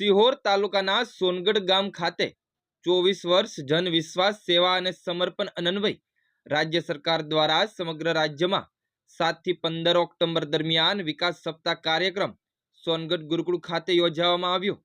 સિહોર તાલુકાના સોનગઢ ગામ ખાતે 24 વર્ષ જન વિશ્વાસ સેવા અને સમર્પણ અન્વય રાજ્ય સરકાર દ્વારા સમગ્ર રાજ્યમાં 7 થી 15 ઓક્ટોબર દરમિયાન વિકાસ સપ્તાહ કાર્યક્રમ સોનગઢ ગુરુકુળ ખાતે યોજવામાં આવ્યો,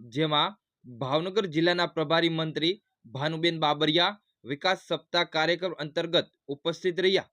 જેમાં ભાવનગર જિલ્લાના પ્રભારી મંત્રી ભાનુબેન બાબરિયા વિકાસ સપ્તાહ કાર્યક્રમ અંતર્ગત ઉપસ્થિત રહ્યા,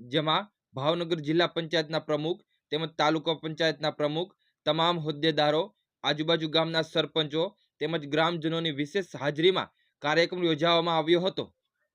જેમાં ભાવનગર જિલ્લા પંચાયતના પ્રમુખ તેમજ તાલુકા પંચાયતના પ્રમુખ, તમામ હોદ્દેદારો, આજુબાજુ ગામના સરપંચો તેમજ ગ્રામજનોની વિશેષ હાજરીમાં કાર્યક્રમ યોજવામાં આવ્યો હતો।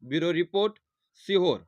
Bureau report, Sihor.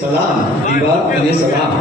सलाम दीवार અને સલામ।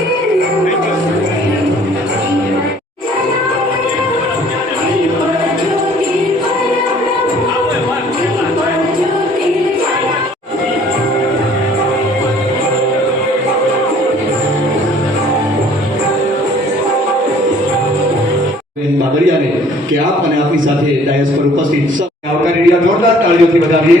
बाबरिया ने कि आप અને આપની સાથે ડાયસ પર ઉપસ્થિત સૌ આવકારી રહ્યા, જોરદાર તાળીઓથી વધાવીએ।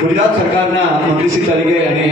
ગુજરાત સરકારના મંત્રીશ્રી તરીકે અને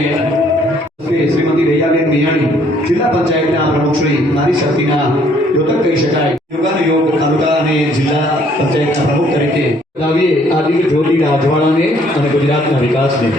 શ્રીમતી રૈયાબેન મિયાણી, જિલ્લા પંચાયતના પ્રમુખ શ્રી નારી શક્તિના યોજક કહી શકાય, યોગાનો યોગ તાલુકા અને જિલ્લા પંચાયતના પ્રમુખ તરીકે વધાવીએ આ દિવ્ય જ્યોતિના અજવાળાને અને ગુજરાતના વિકાસને।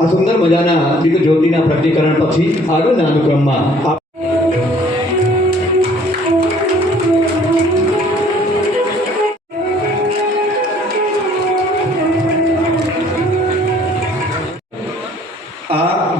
આ સુંદર મજાના દિવ્ય જ્યોતિના પ્રગટીકરણ પછી આગળના અનુક્રમમાં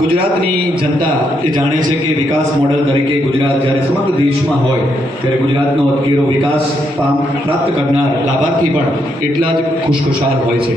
गुजरातनी जनता ये जाने छे कि विकास मॉडल तरीके गुजरात જ્યારે સમગ્ર દેશમાં હોય ત્યારે ગુજરાતનો અટકેરો વિકાસ પ્રાપ્ત કરનાર લાભાર્થી પણ એટલા જ ખુશખુશાલ હોય છે।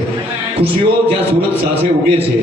ખુશીઓ જ્યાં સુરત સાથે ઉગે છે।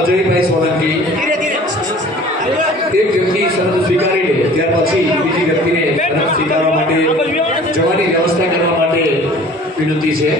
અજયભાઈ સોલંકી એક વ્યક્તિ શરત સ્વીકારી લે ત્યાર પછી બીજી વ્યક્તિને શરત સ્વીકારવા માટે જવાની વ્યવસ્થા કરવા માટે વિનંતી છે।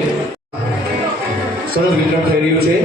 શરત વિતરણ થઈ રહ્યું છે।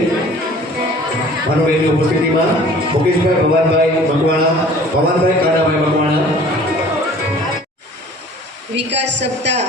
ભાનુબેનની ઉપસ્થિતિમાં મુકેશભાઈ ભવાનભાઈ મકવાણા, ભવાનભાઈ કાનાભાઈ મકવાણા। વિકાસ સપ્તાહ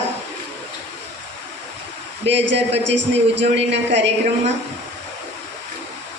2025ની ઉજવણીના કાર્યક્રમમાં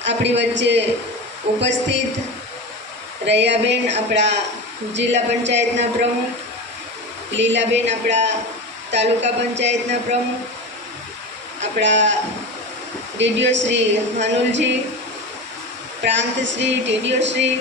આપણી વચ્ચે ઉપસ્થિત રૈયાબેન આપણા જિલ્લા પંચાયતના પ્રમુખ, લીલાબેન આપણા તાલુકા પંચાયતના પ્રમુખ, આપણા ડીડીઓ શ્રી હાનુલજી, પ્રાંતશ્રી, ટીડીઓશ્રી,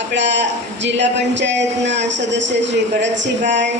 આપણા જિલ્લા પંચાયતના સદસ્ય શ્રી ભરતસિંહભાઈ,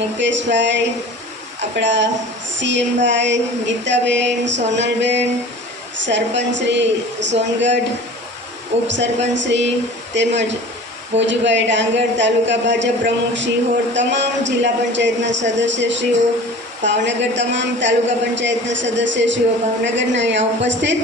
મુકેશભાઈ, આપણા સીએમભાઈ, ગીતાબેન, સોનલબેન, સરપંચ શ્રી સોનગઢ, ઉપસરપંચ શ્રી તેમજ ભોજુભાઈ ડાંગર, તાલુકા ભાજપ પ્રમુખ સિહોર, તમામ જિલ્લા પંચાયતના સદસ્યશ્રીઓ, ભાવનગર તમામ તાલુકા પંચાયતના સદસ્યશ્રીઓ, ભાવનગરના અહીંયા ઉપસ્થિત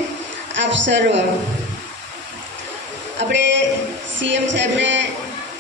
આપ સર્વ, આપણે સીએમ સાહેબને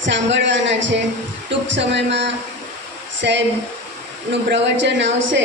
સાંભળવાના છે। ટૂંક સમયમાં સાહેબનું પ્રવચન આવશે,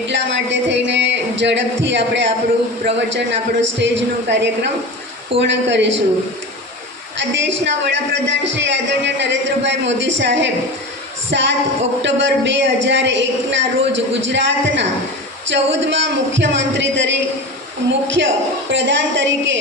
એટલા માટે થઈને ઝડપથી આપણે આપણું પ્રવચન, આપણો સ્ટેજનો કાર્યક્રમ પૂર્ણ કરીશું। આ દેશના વડાપ્રધાન શ્રી આદરણીય નરેન્દ્રભાઈ મોદી સાહેબ 7 ઓક્ટોબર 2001ના રોજ ગુજરાતના 14મા મુખ્ય પ્રધાન તરીકે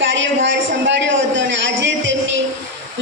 કાર્યભાર સંભાળ્યો હતો અને આજે તેમની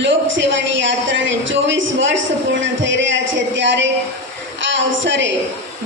લોકસેવાની યાત્રાને 24 વર્ષ પૂર્ણ થઈ રહ્યા છે। ત્યારે આ અવસરે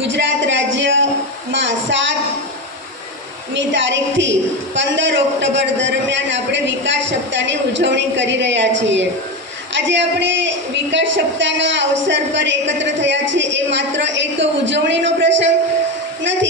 ગુજરાત રાજ્યમાં 7મી તારીખથી 15 ઓક્ટોબર દરમિયાન આપણે વિકાસ સપ્તાહની ઉજવણી કરી રહ્યા છીએ। આજે આપણે વિકાસ સપ્તાહના અવસર પર એકત્ર થયા છીએ એ માત્ર એક ઉજવણીનો પ્રસંગ નથી,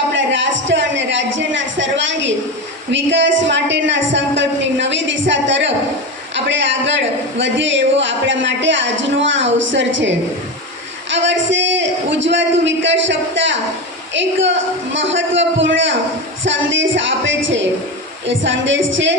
આપણા રાષ્ટ્ર અને રાજ્યના સર્વાંગી વિકાસ માટેના સંકલ્પની નવી દિશા તરફ આપણે આગળ વધીએ એવો આપણા માટે આજનો આ અવસર છે. આ વર્ષે ઉજવાતું વિકાસ સપ્તાહ એક મહત્વપૂર્ણ સંદેશ આપે છે. એ સંદેશ છે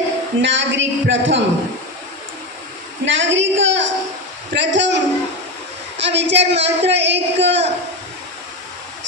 નાગરિક પ્રથમ. નાગરિક પ્રથમ આ વિચાર માત્ર એક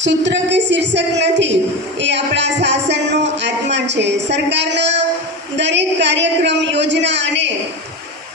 સૂત્ર કે શીર્ષક નથી, એ આપણા શાસનનો આત્મા છે. સરકારના દરેક કાર્યક્રમ, યોજના અને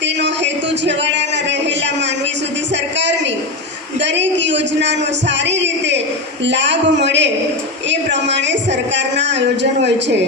તેનો હેતુ છેવાડાના રહેલા માનવી સુધી સરકારની દરેક યોજનાનો સારી રીતે લાભ મળે એ પ્રમાણે સરકારના આયોજન હોય છે.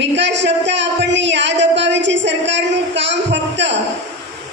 વિકાસ સપ્તાહ આપણને યાદ અપાવે છે સરકારનું કામ ફક્ત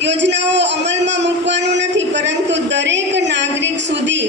યોજનાઓ અમલમાં મૂકવાનું નથી, પરંતુ દરેક નાગરિક સુધી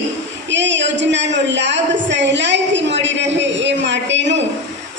એ યોજનાનો લાભ સહેલાઈથી મળી રહે એ માટેનું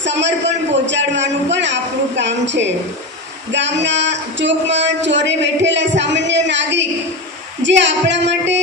સમર્પણ પહોંચાડવાનું પણ આપણું કામ છે. ગામના ચોકમાં ચોરે બેઠેલા સામાન્ય નાગરિક જે આપણા માટે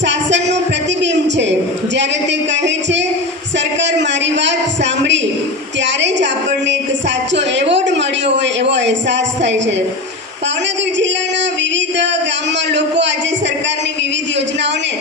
શાસનનું પ્રતિબિંબ છે, જ્યારે તે કહે છે સરકાર મારી વાત સાંભળી, ત્યારે જ આપણને એક સાચો એવોર્ડ મળ્યો હોય એવો અહેસાસ થાય છે. ભાવનગર જિલ્લાના વિવિધ ગામમાં લોકો આજે સરકારની વિવિધ યોજનાઓને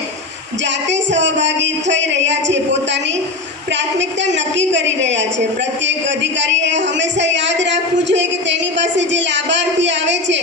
જાતે સહભાગી થઈ રહ્યા છે, પોતાની પ્રાથમિકતા નક્કી કરી રહ્યા છે. પ્રત્યેક અધિકારીએ હંમેશા યાદ રાખવું જોઈએ કે તેની પાસે જે લાભાર્થી આવે છે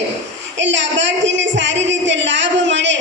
એ લાભાર્થીને સારી રીતે લાભ મળે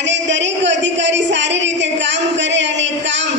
અને દરેક અધિકારી સારી રીતે કામ કરે અને કામ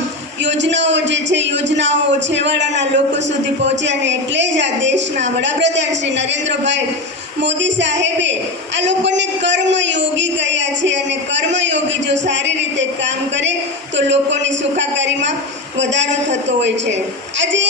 યોજનાઓ જે છે યોજનાઓ છેવાડાના લોકો સુધી પહોંચે. અને એટલે જ આ દેશના વડાપ્રધાન શ્રી નરેન્દ્રભાઈ મોદી સાહેબે આ લોકોને કર્મયોગી કહ્યા છે, અને કર્મયોગી જો સારી રીતે કામ કરે તો લોકોની સુખાકારીમાં વધારો થતો હોય છે. આજે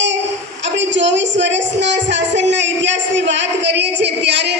આપણે 24 વર્ષના શાસનના ઇતિહાસની વાત કરીએ છીએ, ત્યારે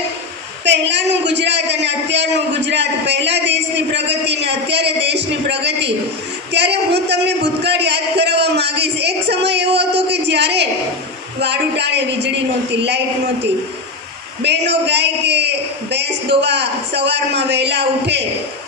પહેલાંનું ગુજરાત અને અત્યારનું ગુજરાત, પહેલાં દેશની પ્રગતિ અને અત્યારે દેશની પ્રગતિ, ત્યારે હું તમને ભૂતકાળ યાદ કરાવવા માંગીશ. એક સમય એવો હતો કે જ્યારે વાડું ટાણે વીજળી નહોતી, લાઇટ નહોતી. બહેનો ગાય કે ભેંસ દોવા સવારમાં વહેલા ઉઠે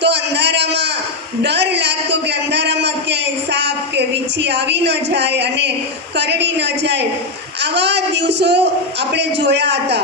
તો અંધારામાં ડર લાગતો કે અંધારામાં ક્યાંય સાપ કે વીછી આવી ન જાય અને કરડી ન જાય. આવા દિવસો આપણે જોયા હતા,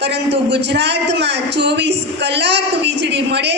પરંતુ ગુજરાતમાં 24 કલાક વીજળી મળે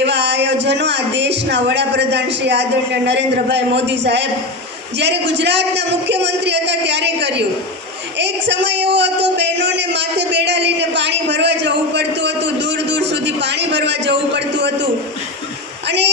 એવા આયોજનો આ દેશના વડાપ્રધાન શ્રી આદરણીય નરેન્દ્રભાઈ મોદી સાહેબ જ્યારે ગુજરાતના મુખ્યમંત્રી હતા ત્યારે કર્યું. એક સમય એવો હતો બહેનોને માથે બેડા લઈને પાણી ભરવા જવું પડતું હતું, દૂર દૂર સુધી પાણી ભરવા જવું પડતું હતું, અને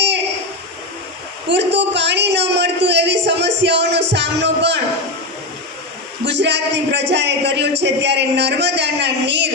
પૂરતું પાણી ન મળતું એવી સમસ્યાઓનો સામનો પણ ગુજરાતની પ્રજાએ કર્યો છે. ત્યારે નર્મદાના નીર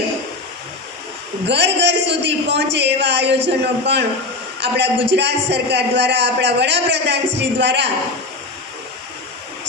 ઘર ઘર સુધી પહોંચે એવા આયોજનો પણ આપણા ગુજરાત સરકાર દ્વારા, આપણા વડાપ્રધાન શ્રી દ્વારા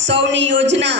સૌની યોજના